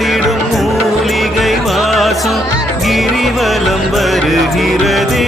வீசிடும் மூலிகை வாசம் கிரிவலம் வருகிறதே.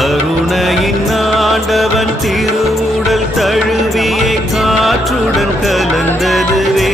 அருணையின் ஆண்டவன் திருவுடல் தழுவியே காற்றுடன் கலந்ததுவே.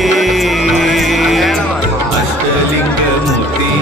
அஷ்டலிங்கமூர்த்தி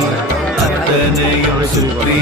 அத்தனையும் சுற்றி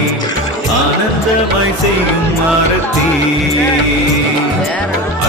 ஆனந்தமாய் செய்யும் ஆரத்தி.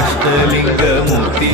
அஷ்டலிங்கமூர்த்தி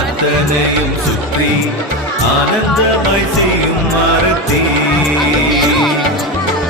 அத்தனையும் சுற்றி ஆனந்தமாய் செய்யும் ஆரத்தி.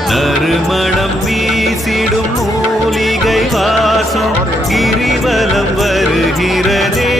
நறுமணம் வீசிடும் மூலிகை வாசம் கிரிவலம் வருகிறதே.